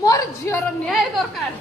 मोर झीर न्याय दरकार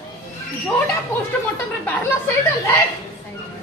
जोटा पोस्टमार्टम रे बाहरला सेटा लेख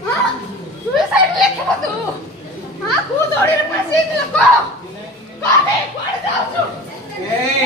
हां सुसाइड लेख बतू हां को दौड़ी रे पैसे दिल को काबे कोड जाऊ ए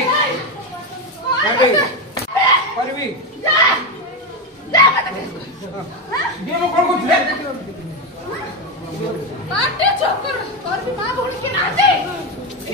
परवी जा जा मत हां ये मो कोन को छले बाटे चक्कर परवी मां बोल के नाते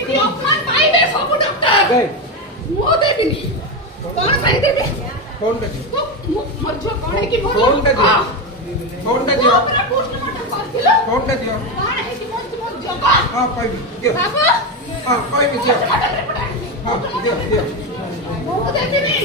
इनी अपमान पाइबे सब डॉक्टर मो देबिनी कौन पाई देबे कौन दे मर जो कौन है कि मोर कौन दे कौन दे दियो पूरा पोस्टमार्टम करथिलो कौन दे दियो कौन है कि मोर जगह हां पाई बाबू हां पाई दियो हां दियो मो देबिनी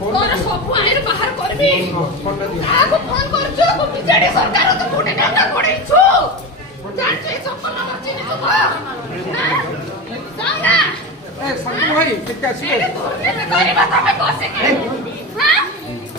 तोरा सब आइर बाहर करबी कौन दे दियो आगो फोन करछो को बिजेडी सरकार तो कोटे डाटा कोडे छु जान छै सफल मर्जी नि तो सामना ए संग भाई कितना सी गरीबा तमे बसे के हां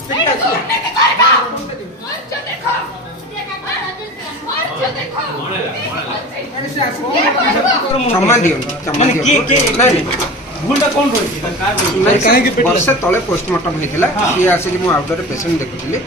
कितना सी गरीबा और जो देखो और जो देखो सम्मान दियो माने के नहीं भूलटा कोन रोई नहीं काहे के वर्ष तले पोस्टमार्टम हेतिला ये आसे कि मो आउटडोर पेशेंट देखुतली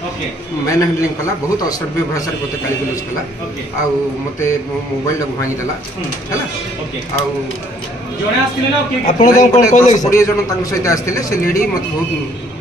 मैन हैंडलिंग कला बहुत असभ्य भाषा रे कोते काली गुलस कला आ मते मोबाइल ला भांगी देला हैला आ जणे आस्तिले ना आपण तो कोन कहले 20 जन तंग सहित आस्तिले से लेडी मत बहुत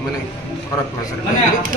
माने खराब भाषा रे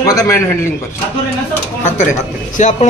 मते मैन हैंडलिंग कर हातरे से आपण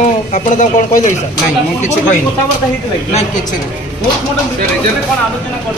तो कोन कहले सर नहीं मो किछ कहि नहीं किछ नहीं पोस्टमार्टम रे कोन आलोचना कर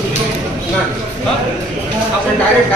ना डायरेक्ट